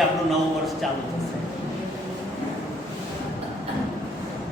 આજથી આપણું નવું વર્ષ ચાલુ થશે.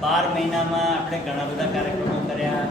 12 મહિનામાં આપણે ઘણા બધા કાર્યક્રમો કર્યા,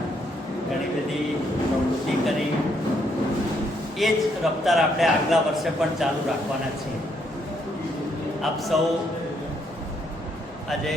ઘણી બધી પ્રવૃત્તિ કરી. એ જ રફતાર આપણે આગલા વર્ષે પણ ચાલુ રાખવાના છીએ. આપ સૌ આજે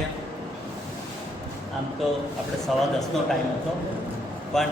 આમ તો આપણે 10:15નો ટાઈમ હતો, પણ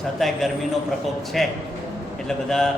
છતાંય ગરમીનો પ્રકોપ છે એટલે બધા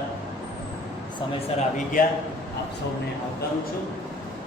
સમયસર આવી ગયા. આપ સૌને આવકારું છું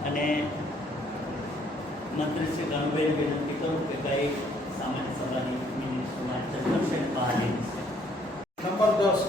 અને મંત્રી શ્રી ગાંધીભાઈને વિનંતી કરું કે કઈ સામાન્ય સભાની મિનિટમાં ચર્ચા કરશે. નંબર 10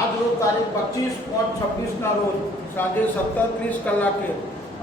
આજ રોજ તારીખ 25/5/26ના રોજ સાંજે 17:30 કલાકે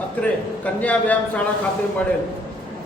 અત્રે કન્યા વ્યાયામશાળા ખાતે મળેલ,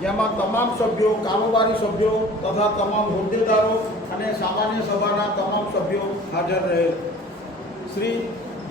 જેમાં તમામ સભ્યો, કારોબારી સભ્યો તથા તમામ હોદ્દેદારો અને સામાન્ય સભાના તમામ સભ્યો હાજર રહેલ.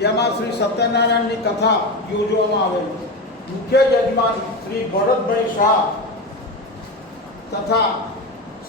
જેમાં શ્રી સત્યનારાયણની કથા યોજવામાં આવેલ. મુખ્ય યજમાન શ્રી ભરતભાઈ શાહ તથા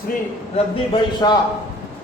શ્રી રદ્દીભાઈ શાહ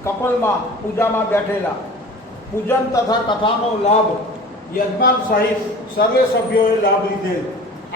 કપલમાં પૂજામાં બેઠેલા. પૂજન તથા કથાનો લાભ યજમાન સહિત સર્વે સભ્યોએ લાભ લીધેલ.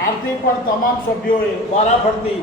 આરતી પણ તમામ સભ્યોએ વારાફરતી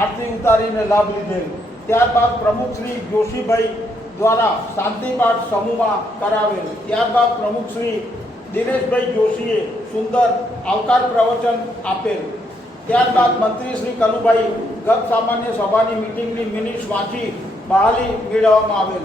આરતી ઉતારીને લાભ લીધેલ. ત્યારબાદ પ્રમુખ શ્રી જોશીભાઈ દ્વારા શાંતિપાઠ સમૂહમાં કરાવેલ. ત્યારબાદ પ્રમુખ શ્રી દિનેશભાઈ જોશીએ સુંદર આવકાર પ્રવચન આપેલ. ત્યારબાદ મંત્રી શ્રી કનુભાઈ ગત સામાન્ય સભાની મિટિંગની મિનિટ્સ વાંચી બહાલી મેળવવામાં આવેલ.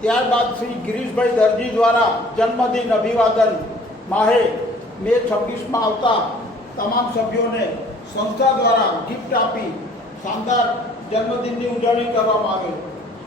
ત્યારબાદ શ્રી ગિરીશભાઈ દરજી દ્વારા જન્મદિન અભિવાદન માહે મે 26માં આવતા તમામ સભ્યોને સંસ્થા દ્વારા ગિફ્ટ આપી શાનદાર જન્મદિનની ઉજવણી કરવામાં આવેલ.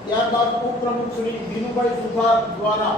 ત્યારબાદ ઉપપ્રમુખ શ્રી દિનુભાઈ સુથાર દ્વારા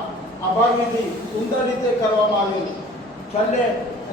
આભાર વિધિ સુંદર રીતે કરવામાં આવેલ. છેલ્લે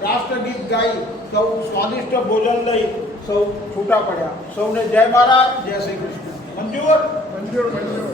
રાષ્ટ્રગીત ગાઈ સૌ સ્વાદિષ્ટ ભોજન લઈ સૌ છૂટા પડ્યા. સૌને જય મહારાજ, જય શ્રી કૃષ્ણ. મંજૂર મંજૂર મંજૂર.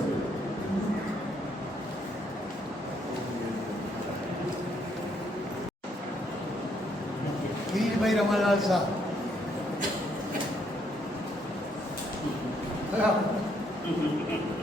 વીરભાઈ રમાલાલ શાહ,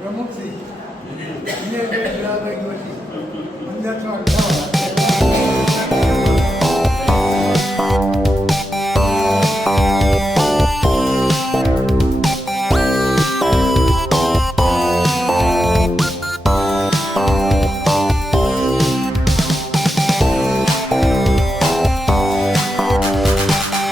પ્રમુખ શ્રી દિનેશભાઈ જલાલભાઈ જોશી 1558.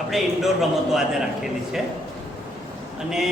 આપણે ઇન્ડોર રમતો આજે રાખેલી છે અને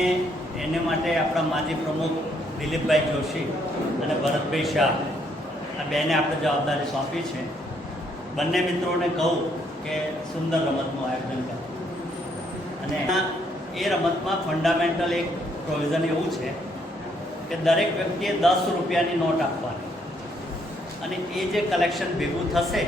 એને માટે આપણા માજી પ્રમુખ દિલીપભાઈ જોશી અને ભરતભાઈ શાહ આ બેને આપણે જવાબદારી સોંપી છે. બંને મિત્રોને કહું કે સુંદર રમતનું આયોજન કરો અને એ રમતમાં ફંડામેન્ટલ એક પ્રોવિઝન એવું છે કે દરેક વ્યક્તિએ 10 રૂપિયાની નોટ આપવાની અને એ જે કલેક્શન ભેગું થશે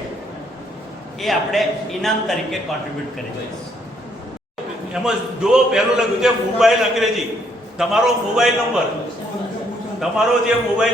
એ આપણે ઇનામ તરીકે કોન્ટ્રીબ્યુટ કરી દઈશું. એમાં જો પહેલું લખ્યું છે મોબાઈલ અંગ્રેજી, તમારો મોબાઈલ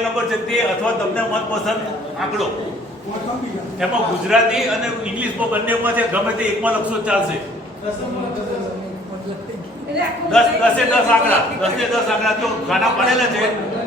નંબર છે તે અથવા તમને મનપસંદ આંકડો, એમાં ગુજરાતી અને ઇંગ્લિશમાં બંનેમાં છે, ગમે તે એકમાં લખશો ચાલશે. 10 આંકડા જો ખાના પડેલા છે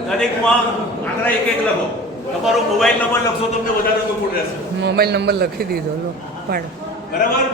દરેકમાં આંકડા એક લખો. તમારો મોબાઈલ નંબર લખશો તમને વધારે અનુકૂળ રહેશે. મોબાઈલ નંબર લખી દીધો લો પાડો. બરાબર.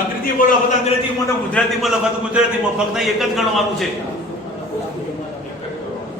અંગ્રેજી બોલો તો અંગ્રેજીમાં ને ગુજરાતીમાં લખો તો ગુજરાતીમાં. ફક્ત એક જ ગણવાનું છે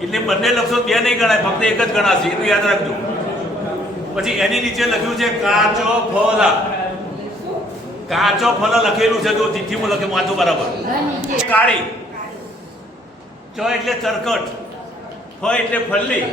એટલે બંને લખશો બે નહીં ગણાય, ફક્ત એક જ ગણાશે, એટલું યાદ રાખજો. પછી એની નીચે લખ્યું છે કાચો ફલ લખેલું છે, તો ચિઠ્ઠીમાં લખે વાંચો બરાબર. કાળી, ચ એટલે ચરકટ, ફ એટલે ફલ્લી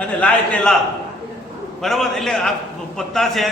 અને લા એટલે લાલ. બરાબર. એટલે આ પત્તા છે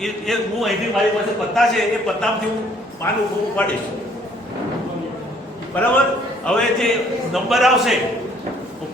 એ હું અહીંથી મારી પાસે પત્તા છે એ પત્તામાંથી હું પાન ઉપાડીશ. બરાબર. હવે જે નંબર આવશે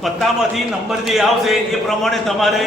પત્તામાંથી નંબર જે આવશે એ પ્રમાણે તમારે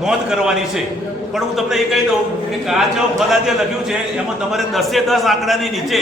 નોંધ કરવાની છે. પણ હું તમને એ કહી દઉં કે કાચો ફલા જે લખ્યું છે એમાં તમારે 10 આંકડાની નીચે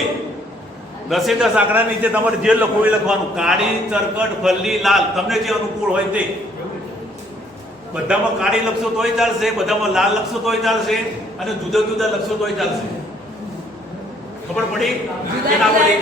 10 આંકડાની નીચે તમારે જે લખવું એ લખવાનું. કાળી, ચરકટ, ફલ્લી, લાલ, તમને જે અનુકૂળ હોય તે. બધામાં કાળી લખશો તોય ચાલશે, બધામાં લાલ લખશો તોય ચાલશે અને જુદા જુદા લખશો તોય ચાલશે. ખબર પડી કે ના પડી?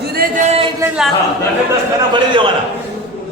જુદે જુદે એટલે લાલ હા 10 ખાના ભરી દેવાના.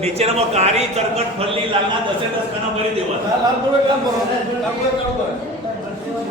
નીચેનામાં કાળી ચરકટ ફલ્લી લાલના 10 ખાના ભરી દેવાના.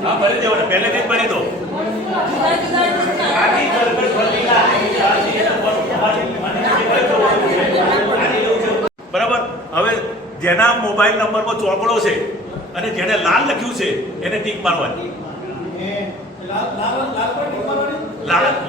હા ભરી દેવાના, પહેલેથી જ ભરી દો. કાળી ચરકટ ફલ્લી લાલ બરાબર. હવે જેના મોબાઈલ નંબરમાં ચોકડો છે અને જેને લાલ લખ્યું છે એને ટીક મારવાની.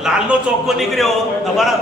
લાલનો ચોખ્ખો નીકળ્યો તમારા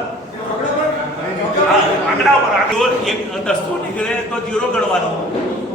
આંકડા પર આગળ એક 10 નીકળે તો 0 ગણવાનો,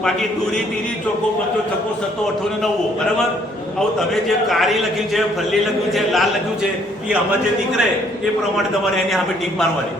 બાકી દૂરી તીરી ચોખ્ખો 55 છક્કો 57 98 બરાબર. હવે તમે જે કાળી લખ્યું છે, ફલ્લી લખ્યું છે, લાલ લખ્યું છે એ આમાં જે નીકળે એ પ્રમાણે તમારે એની સામે ટીક મારવાની.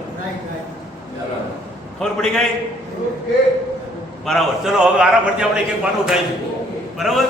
ખબર પડી ગઈ? બરાબર. ચલો હવે આરા ફરતી આપણે એક એક પાનું ઉઠાવીશું. બરાબર.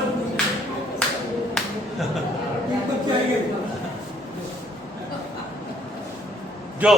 જો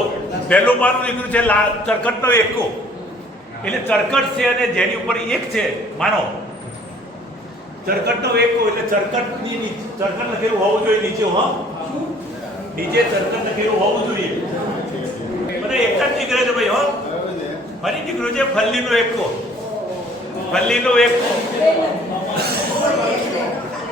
પહેલું પાનું નીકળ્યું છે લાલ ચરકટનો એકો, એટલે ચરકટ છે અને જેની ઉપર એક છે માનો ચરકટનો એકો, એટલે ચરકટની ચરકટ લખેલું હોવું જોઈએ નીચે. હો નીચે ચરકટ લખેલું હોવું જોઈએ. મને એક જ નીકળે છે ભાઈ. હો ફરી નીકળ્યું છે ફલ્લીનો એકો, ફલ્લીનો એકો.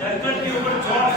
ચરકટની ઉપર 6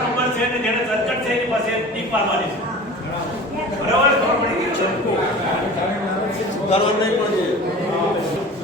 નંબર છે ને જેને ચરકટ છે એની પાસે ટીક મારવાની છે. બરાબર. ખબર પડી ગઈ? ઉતારવા નહીં પડે.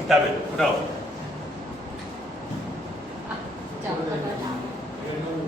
ઉતારે ઉઠાવો.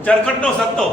ચરકટનો સત્તો,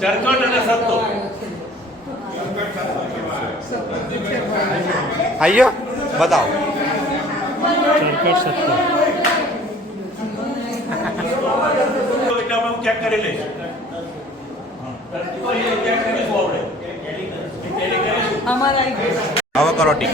ચરકટ અને સત્તો. આયો बताओ ચરકટ સત્તો એટલે અમે ચેક કરી લઈશ. અમારા હવે કરો ટીક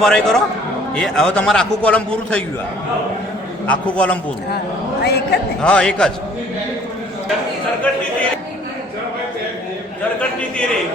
પર એ કરો. એ હવે તમારે આખું કોલમ પૂરું થઈ ગયું. આખું કોલમ પૂરું. હા એક જ ને. હા એક જ. ચરકટની તીરી,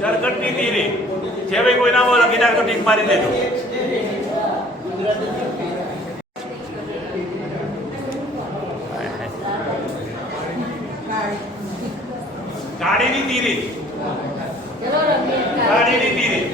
ચરકટની તીરી છે ભાઈ. કોઈ નામ લખી નાખો, ટીક મારી દેજો. કાળીની તીરી, કાળીની તીરી.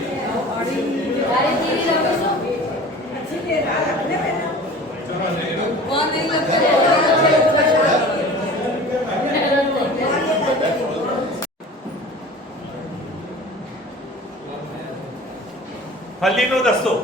ફલ્લીનો દસ્તો,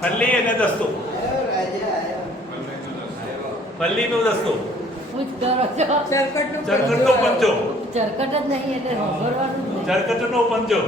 ફલ્લી અને દસ્તો, ફલ્લીનો દસ્તો. ચરકટનો પંજો, ચરકટ જ નહીં એટલે હોભરવાનું જ નહીં. ચરકટનો પંજો.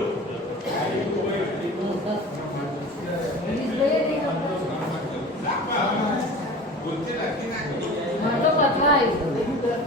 મને તો પતવા આવ્યું.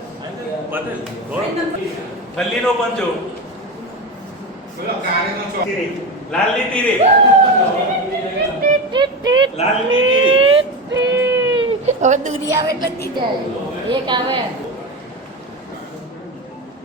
ફલ્લીનો પંજો, લાલની તીરી, લાલની તીરી. હવે દૂરી આવે એટલે જ જાય. એક આવે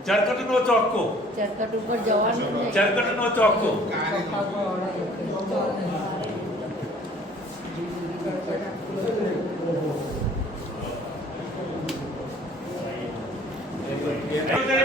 ચરકટનો ચોક્કો, ચરકટ ઉપર જવાનું જ નહીં. ચરકટનો ચોક્કો.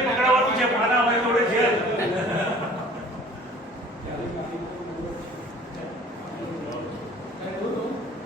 પકડાવાનું છે પાના ભાઈ જોડે છે.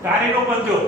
કાળીનો પંજો,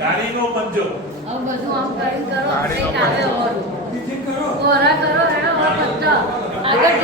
કાળીનો પંજો. હવે બધું આમ કરીને કરો કંઈક આવે હોરું. કોરા કરો એનો હોર પત્તો. આગળ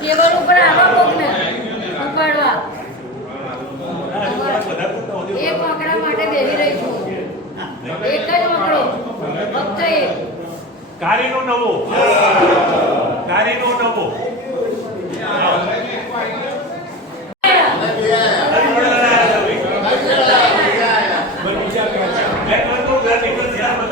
ટેબલ ઉપર આવો કોકને ઉપાડવા. એક પકડા માટે બેસી રહી છું. એક જ પકડો, ફક્ત એક. કાળીનો નવો, કાળીનો નવો.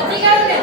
નથી ગયું ને?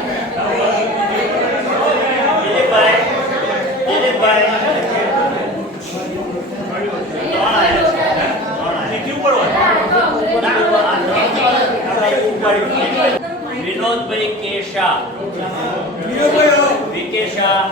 ક્યુ પડવા ઉપાડ્યું. વિનોદભાઈ કે શાહ. વીકે શાહ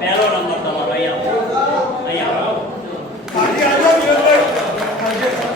પહેલો નંબર તમારો. અહીંયા આવો.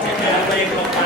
એટલે આપણે એક વખત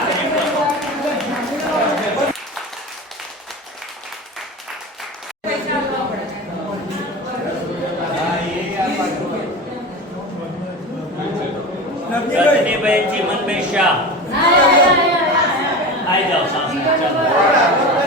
રજનીભાઈ ચીમનભાઈ શાહ. આવી જાઓ સામે. ચાલો.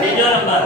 બીજો નંબર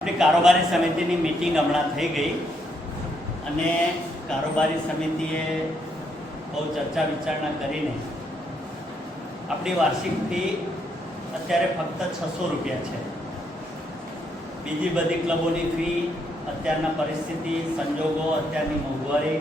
આપણી કારોબારી સમિતિની મિટિંગ હમણાં થઈ ગઈ અને કારોબારી સમિતિએ બહુ ચર્ચા વિચારણા કરીને આપણી વાર્ષિક ફી અત્યારે ફક્ત 600 રૂપિયા છે. બીજી બધી ક્લબોની ફી અત્યારના પરિસ્થિતિ, સંજોગો, અત્યારની મોંઘવારી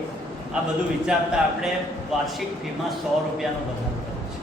આ બધું વિચારતા આપણે વાર્ષિક ફીમાં 100 રૂપિયાનો વધારો કર્યો છે.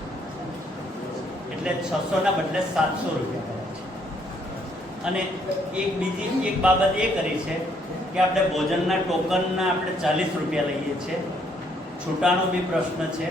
એટલે 600ના બદલે 700 રૂપિયા કર્યા છે. અને બીજી એક બાબત એ કરી છે કે આપણે ભોજનના ટોકનના આપણે 40 રૂપિયા લઈએ છીએ. છૂટાનો બી પ્રશ્ન છે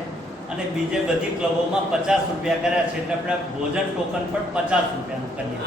અને બીજે બધી ક્લબોમાં 50 રૂપિયા કર્યા છે. એટલે આપણે ભોજન ટોકન પણ 50 રૂપિયાનું કરીએ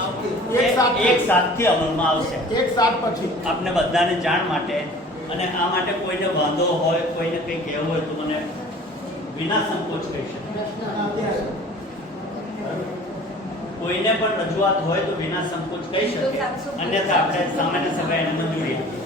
છીએ. એક સાથથી અમલમાં આવશે. એક સાથ પછી આપને બધાને જાણ માટે. અને આ માટે કોઈને વાંધો હોય, કોઈને કંઈ કહેવું હોય તો મને વિના સંકોચ કહી શકે. કોઈને પણ રજૂઆત હોય તો વિના સંકોચ કહી શકે. અન્યથા આપણે સામાન્ય સભાએ એને મંજૂરી આપીએ.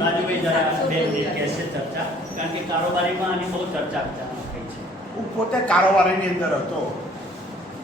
રાજુભાઈ જરા 2 મિનિટ કહેશે ચર્ચા, કારણ કે કારોબારીમાં આની બહુ ચર્ચા વિચારણા થઈ છે. હું પોતે કારોબારીની અંદર હતો.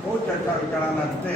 બહુ ચર્ચા વિચારણાના અંતે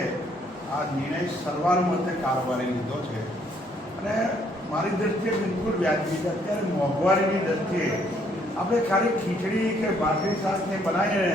આ નિર્ણય સર્વાનુમતે કારોબારી લીધો છે અને મારી દ્રષ્ટિએ બિલકુલ વ્યાજબી છે. અત્યારે મોંઘવારીની દ્રષ્ટિએ આપણે ખાલી ખીચડી કે ભાખરી શાકને બનાવીને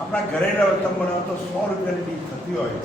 આપણા ઘરે તમે બનાવો તો 100 રૂપિયાની ડીશ થતી હોય.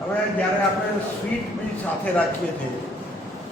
હવે જ્યારે આપણે સ્વીટ બી સાથે રાખીએ છીએ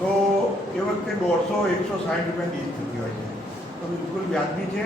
તો એ વખતે 150-160 રૂપિયાની ડીશ થતી હોય છે. તો બિલકુલ વ્યાજબી છે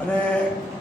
અને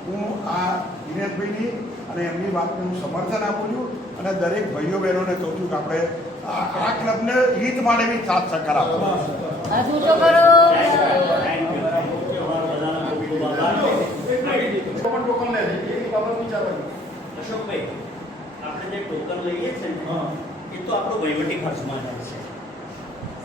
હું આ દિનેશભાઈની અને એમની વાતને હું સમર્થન આપું છું અને દરેક ભાઈઓ બહેનોને કહું છું કે આપણે આ ક્લબને હિત માટે બી સાથ સહકાર આપો. હજુ તો કરો. Thank you. તમારો બધાનો ખૂબ ખૂબ આભાર. અશોકભાઈ, આપણે જે ટોકન લઈએ છીએ ને એ તો આપણો વહીવટી ખર્ચમાં જાય છે.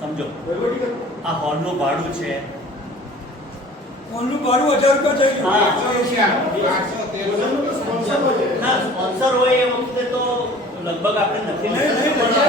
સમજો, આ હોલનું ભાડું છે. ઓનલું ભાડું 1000 રૂપિયા થઈ ગયું. ના, સ્પોન્સર હોય એ વખતે તો લગભગ આપણે નથી નહીં, લેતા.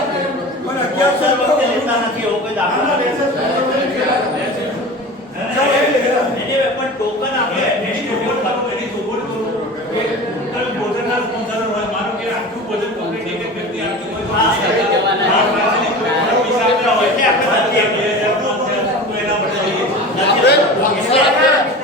પણ સ્પોન્સર વખતે લેતા નથી એવો કોઈ દાખલો નથી. Anyway, પણ ટોકન આપણે એની જોગવાઈ કરો. ભોજનના સ્પોન્સર હોય, માનો કે આખું ભોજન complete એક વ્યક્તિ આપતું હોય તો હા, પૈસા આપતા હોય. એટલે આપણે નથી આપીએ. તો એના માટે લઈએ.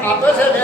આપે છે ને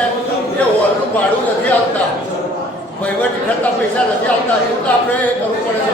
એ હોલનું ભાડું નથી આવતા, વહીવટી ખર્ચા પૈસા નથી આવતા, એ તો આપણે કરવું પડે છે.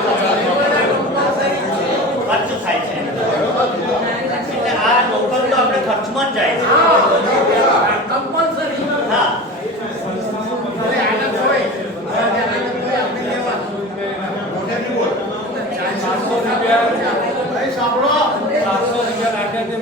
ખર્ચ થાય છે. એટલે આ ટોકન તો આપણે ખર્ચમાં જ જાય છે. હા.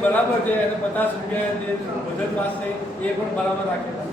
બરાબર છે અને 50 રૂપિયા જે બજેટ પાસ થઈ એ પણ બરાબર રાખેલા.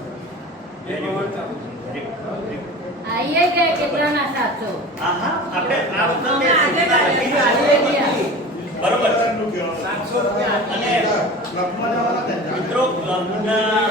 આઈએ ગયા કેટલાના 700. હા, હા, આપણે આ વખતે આઈએ ગયા. બરોબર છે. 700 રૂપિયા અને મિત્રો ક્લબના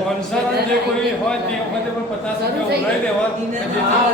સ્પોન્સર જે કોઈ હોય તે વખતે પણ 50 રૂપિયા ઉઘરાઈ દેવા.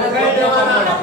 ઉઘરાઈ લેવાના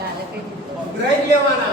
ચાલે કઈ ઉઘરાઈ લેવાના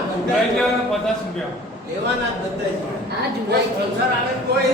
50 રૂપિયા લેવાના બધા. હા, જુવાઈ સ્પોન્સર આવે કોઈ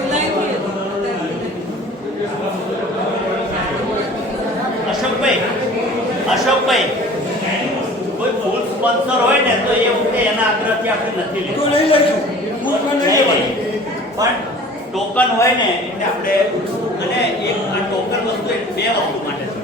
અશોકભાઈ, કોઈ ફૂલ સ્પોન્સર હોય ને તો એ વખતે એના આગ્રહથી આપણે નથી તો લેતા. લઈ લઈશું. હું પણ લઈ લઈશ. પણ ટોકન હોય ને એટલે આપણે અને એક આ ટોકન વસ્તુ એ 2 વસ્તુ માટે છે.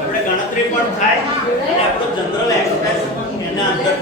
આપણે ગણતરી પણ થાય અને આપણો જનરલ એક્સપ્રેસ એના અંદર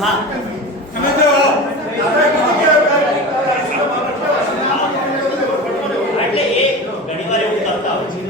હા. તમે જો એટલે એ ઘણી વાર એવું કરતા હોય છે.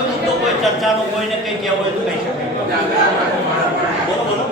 કોઈ મુદ્દો કોઈ ચર્ચાનો કોઈને કંઈ કહેવું હોય તો કહી શકે. બોલો બોલો.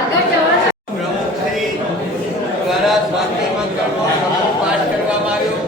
આગળ જવા પ્રમુખશ્રી દ્વારા સ્વાસ્થ્ય મંત્રનો સમૂહ પાઠ કરવામાં આવ્યો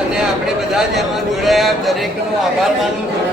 અને આપણે બધા જ એમાં જોડાયા. દરેકનો આભાર માનું છું.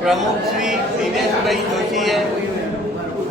પ્રમુખશ્રી દિનેશભાઈ જોશીએ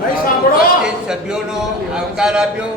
ઉપસ્થિત સભ્યોનો આવકાર આપ્યો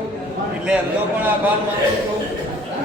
એટલે એમનો પણ આભાર માનું છું.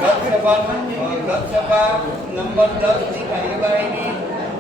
લોકસભા નંબર 10ની કાર્યવાહીની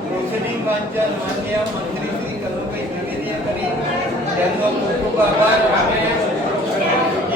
પ્રોસિડિંગ વાંચન માન્ય મંત્રી શ્રી કનુભાઈ ત્રિવેદીએ કરી તેમનો ખૂબ ખૂબ આભાર. આપણે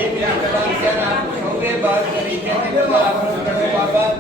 એક કલાકના સૌએ ભાગ કરી છે તે બદલ આપણો ઘણો આભાર.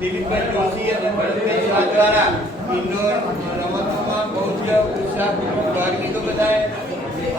દિલીપભાઈ જોશી અને ભરતભાઈ શાહ દ્વારા ઇન્ડોર રમતોમાં બહુ જ ઉત્સાહપૂર્વક ભાગ લીધો બધાએ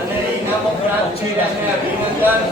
અને ઇનામો પ્રાપ્ત થયા અને અભિનંદન.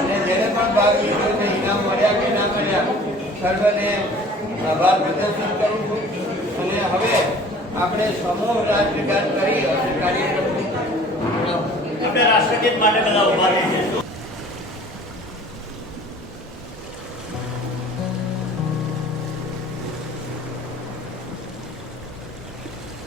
અને જેને પણ ભાગ લીધો છે ઇનામ મળ્યા કે ના મળ્યા સર્વને આભાર પ્રદર્શિત કરું છું. અને હવે આપણે સમૂહ રાષ્ટ્રગાન કરી અને કાર્યક્રમ આપણે રાષ્ટ્રગીત માટે બધા ઉભા થઈ જઈશું.